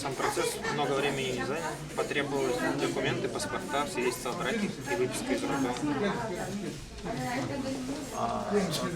Сам процесс много времени не занял. Потребовалось документы, паспорта, свидетельства о браке и выписка из роддома.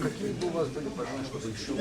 Какие бы у вас были пожелания, чтобы еще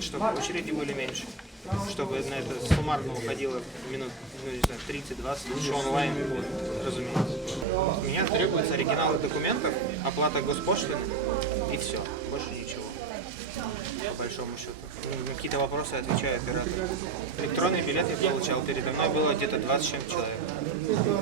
Чтобы очереди были меньше. Чтобы на это суммарно уходило минут, ну, не знаю, 30-20, лучше онлайн, вот, разумеется. У меня требуются оригиналы документов, оплата госпошлины и все. Больше ничего. По большому счету. На какие-то вопросы отвечаю оператор. Электронный билет я получал. Передо мной было где-то 20 с чем человек.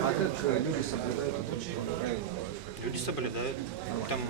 а как люди соблюдают это правило? Люди соблюдают. Там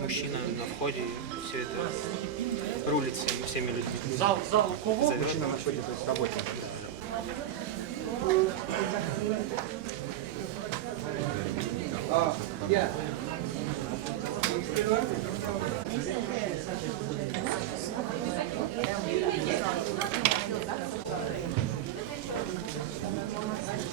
мужчина на входе, все это рулит всеми людьми. Зал у кого? Мужчина на входе, то есть работник.